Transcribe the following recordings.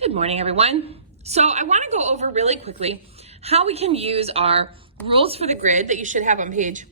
Good morning, everyone. So I want to go over really quickly how we can use our rules for the grid that you should have on page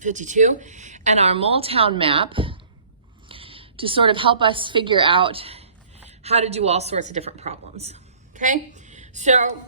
52 and our mole town map to sort of help us figure out how to do all sorts of different problems. Okay, so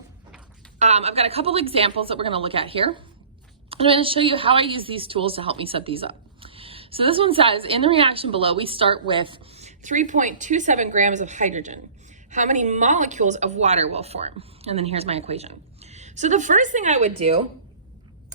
I've got a couple examples that we're going to look at here. I'm going to show you how I use these tools to help me set these up. So this one says, in the reaction below, we start with 3.27 grams of hydrogen. How many molecules of water will form? And then here's my equation. So the first thing I would do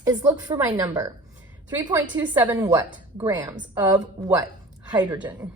is look for my number. 3.27 what? Grams of what? Hydrogen.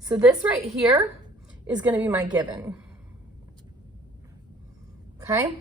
So this right here is going to be my given. Okay?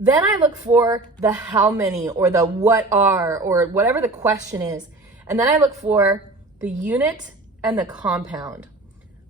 Then I look for the how many or the what are or whatever the question is. And then I look for the unit and the compound.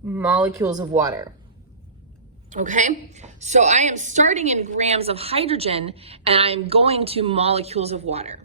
Molecules of water. Okay, so I am starting in grams of hydrogen and I'm going to molecules of water.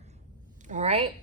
All right.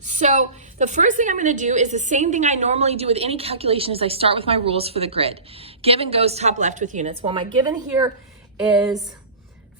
So the first thing I'm going to do is the same thing I normally do with any calculation is I start with my rules for the grid. Given goes top left with units. Well, my given here is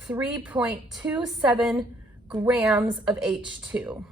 3.27 grams of H2.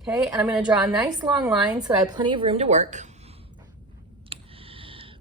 Okay, and I'm going to draw a nice long line so I have plenty of room to work.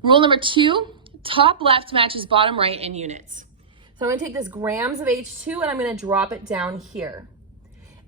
Rule number 2, top left matches bottom right in units. So I'm going to take this grams of H2 and I'm going to drop it down here.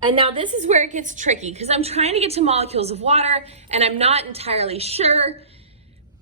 And now this is where it gets tricky because I'm trying to get to molecules of water and I'm not entirely sure.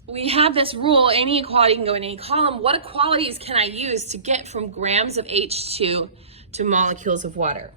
We have this rule, any equality can go in any column. What equalities can I use to get from grams of H2 to molecules of water?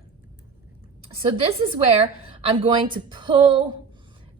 So this is where I'm going to pull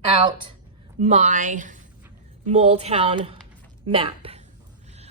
out my mole town map.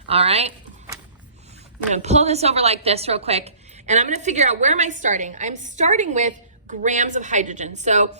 All right, I'm going to pull this over like this real quick, and I'm going to figure out where am I starting. I'm starting with grams of hydrogen. So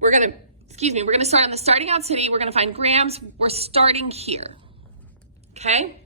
we're going to start on the starting out city. We're going to find grams. We're starting here. Okay.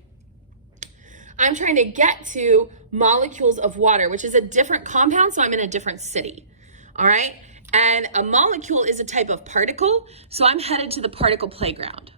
I'm trying to get to molecules of water, which is a different compound, so I'm in a different city. All right, and a molecule is a type of particle, so I'm headed to the particle playground.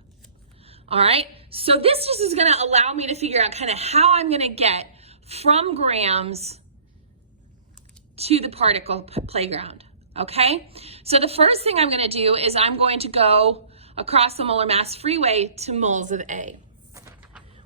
All right, so this just is going to allow me to figure out kind of how I'm going to get from grams to the particle playground. Okay, so the first thing I'm going to do is I'm going to go across the molar mass freeway to moles of A,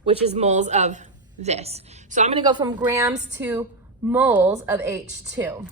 which is moles of this. So I'm going to go from grams to moles of H2.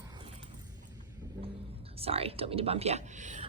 Sorry, don't mean to bump you.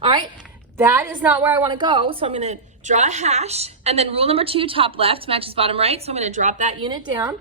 All right, that is not where I want to go. So I'm going to draw a hash, and then rule number 2, top left matches bottom right. So I'm going to drop that unit down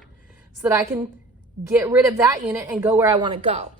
so that I can get rid of that unit and go where I want to go.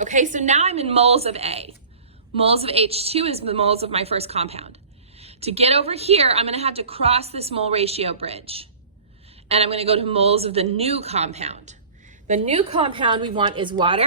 Okay, so now I'm in moles of A. Moles of H2 is the moles of my first compound. To get over here, I'm going to have to cross this mole ratio bridge, and I'm going to go to moles of the new compound. The new compound we want is water.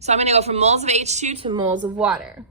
So I'm going to go from moles of H2 to moles of water.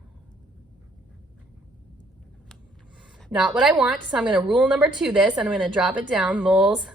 Not what I want, so I'm going to rule number 2 this, and I'm going to drop it down, moles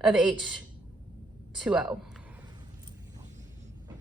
of H2O.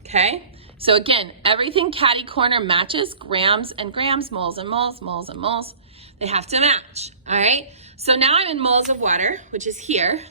Okay, so again, everything catty corner matches, grams and grams, moles and moles, moles and moles. They have to match, all right? So now I'm in moles of water, which is here.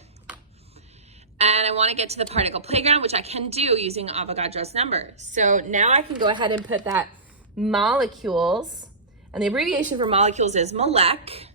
And I want to get to the particle playground, which I can do using Avogadro's number. So now I can go ahead and put that molecules, and the abbreviation for molecules is molec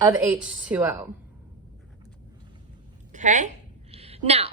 of H2O. Okay? Now,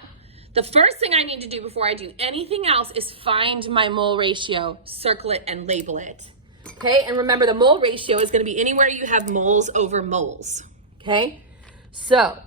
the first thing I need to do before I do anything else is find my mole ratio, circle it, and label it. Okay? And remember, the mole ratio is going to be anywhere you have moles over moles. Okay? So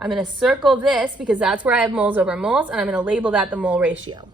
I'm going to circle this because that's where I have moles over moles, and I'm going to label that the mole ratio.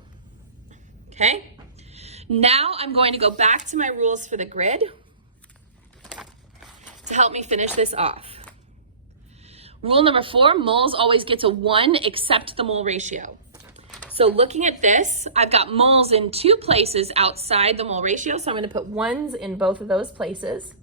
Okay? Now I'm going to go back to my rules for the grid to help me finish this off. Rule number 4, moles always get to 1 except the mole ratio. So looking at this, I've got moles in 2 places outside the mole ratio, so I'm going to put 1s in both of those places.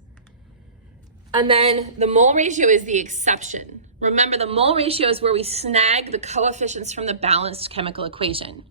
And then the mole ratio is the exception. Remember, the mole ratio is where we snag the coefficients from the balanced chemical equation.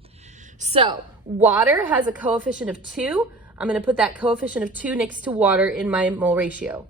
So water has a coefficient of 2. I'm going to put that coefficient of 2 next to water in my mole ratio.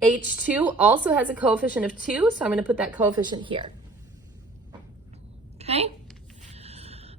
H2 also has a coefficient of 2, so I'm going to put that coefficient here. Okay?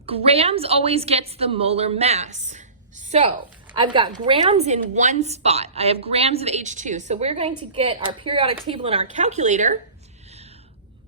Grams always gets the molar mass. So I've got grams in one spot. I have grams of H2. So we're going to get our periodic table in our calculator.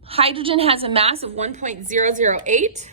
Hydrogen has a mass of 1.008.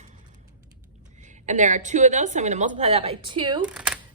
And there are 2 of those, so I'm going to multiply that by 2.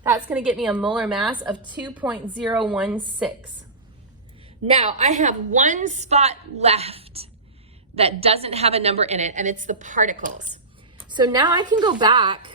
That's going to get me a molar mass of 2.016. Now, I have one spot left that doesn't have a number in it, and it's the particles. So now I can go back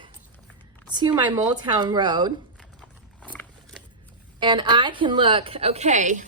to my Moletown Road, and I can look, okay,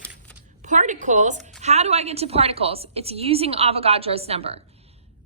particles, how do I get to particles? It's using Avogadro's number.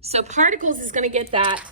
So particles is going to get that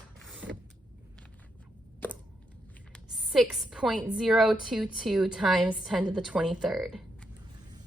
6.022 times 10 to the 23rd.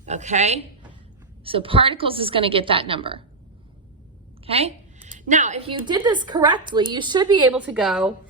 Okay? So particles is going to get that number. Okay? Now, if you did this correctly, you should be able to go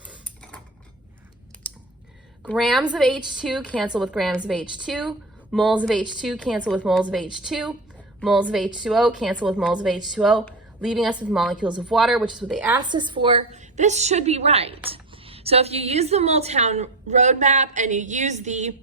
grams of H2 cancel with grams of H2, moles of H2 cancel with moles of H2, moles of H2O cancel with moles of H2O, leaving us with molecules of water, which is what they asked us for. This should be right. So if you use the Moletown roadmap and you use the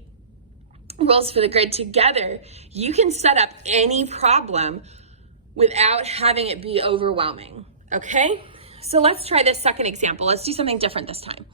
rules for the grid together, you can set up any problem without having it be overwhelming, okay? So let's try this second example. Let's do something different this time.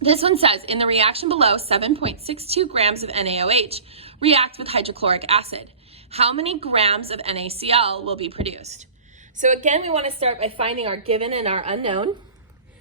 This one says, in the reaction below, 7.62 grams of NaOH react with hydrochloric acid. How many grams of NaCl will be produced? So again, we want to start by finding our given and our unknown.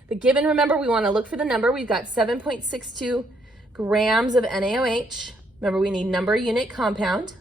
The given, remember, we want to look for the number. We've got 7.62 grams of NaOH. Remember, we need number, unit, compound.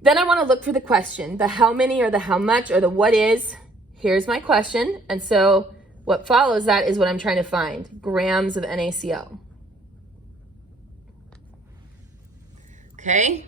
Then I want to look for the question, the how many or the how much or the what is. Here's my question. And so what follows that is what I'm trying to find, grams of NaCl. Okay.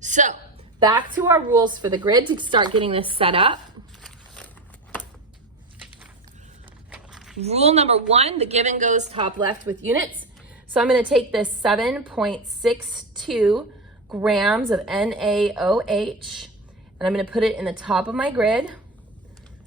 So back to our rules for the grid to start getting this set up. Rule number 1, the given goes top left with units. So I'm going to take this 7.62 grams of NaOH, and I'm going to put it in the top of my grid.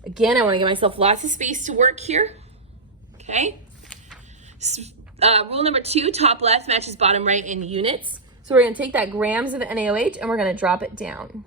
Again, I want to give myself lots of space to work here. Okay. Rule number 2, top left matches bottom right in units. So we're going to take that grams of NaOH and we're going to drop it down.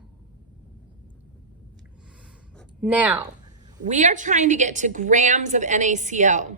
Now, we are trying to get to grams of NaCl.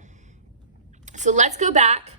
So let's go back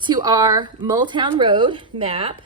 to our Moletown Road map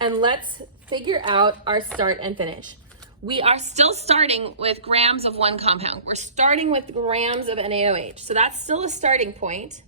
and let's figure out our start and finish. We are still starting with grams of one compound. We're starting with grams of NaOH. So that's still a starting point.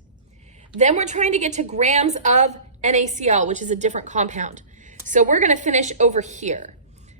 Then we're trying to get to grams of NaCl, which is a different compound. So we're going to finish over here,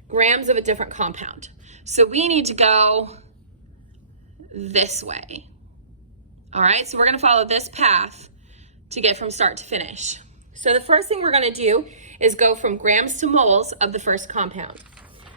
grams of a different compound. So we need to go this way. All right, so we're going to follow this path to get from start to finish. So the first thing we're going to do is go from grams to moles of the first compound.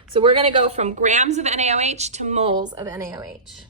So we're going to go from grams of NaOH to moles of NaOH.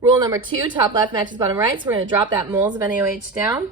Rule number 2, top left matches bottom right. So we're going to drop that moles of NaOH down.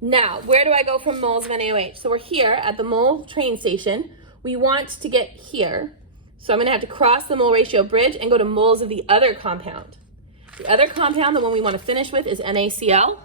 Now, where do I go from moles of NaOH? So we're here at the mole train station. We want to get here. So I'm going to have to cross the mole ratio bridge and go to moles of the other compound. The other compound, the one we want to finish with, is NaCl.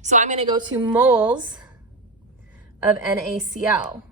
So I'm going to go to moles of NaCl.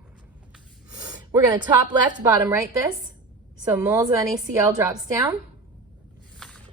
We're going to top left, bottom right this. So moles of NaCl drops down.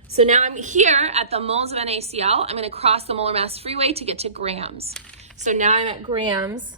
So now I'm here at the moles of NaCl. I'm going to cross the molar mass freeway to get to grams. So now I'm at grams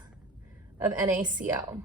of NaCl.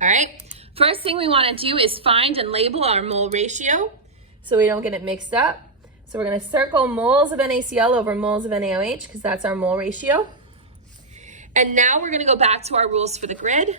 All right. First thing we want to do is find and label our mole ratio so we don't get it mixed up. So we're going to circle moles of NaCl over moles of NaOH because that's our mole ratio. And now we're going to go back to our rules for the grid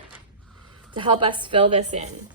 to help us fill this in.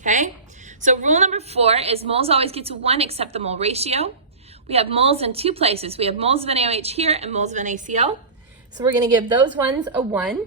Okay, so rule number 4 is moles always get to 1 except the mole ratio. We have moles in 2 places. We have moles of NaOH here and moles of NaCl. So we're going to give those ones a 1.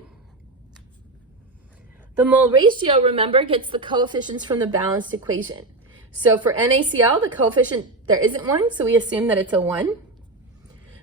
The mole ratio, remember, gets the coefficients from the balanced equation. So for NaCl, the coefficient, there isn't one, so we assume that it's a 1.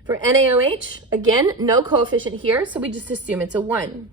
For NaOH, again, no coefficient here, so we just assume it's a 1.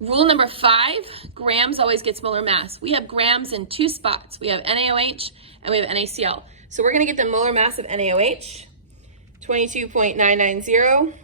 Rule number 5, grams always gets molar mass. We have grams in 2 spots. We have NaOH and we have NaCl. So we're going to get the molar mass of NaOH, 22.990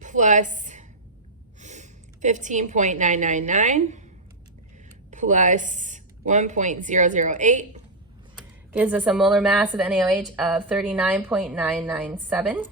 plus 15.999 plus 1.008 gives us a molar mass of NaOH of 39.997.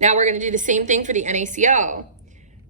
Now we're going to do the same thing for the NaCl.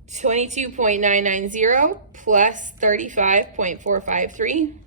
22.990 plus 35.453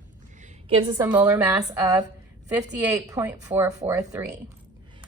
gives us a molar mass of 58.443.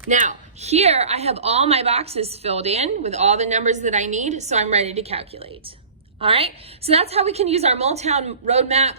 Now, here I have all my boxes filled in with all the numbers that I need, so I'm ready to calculate. All right, so that's how we can use our Moletown roadmap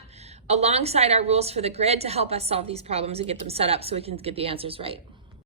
alongside our rules for the grid to help us solve these problems and get them set up so we can get the answers right.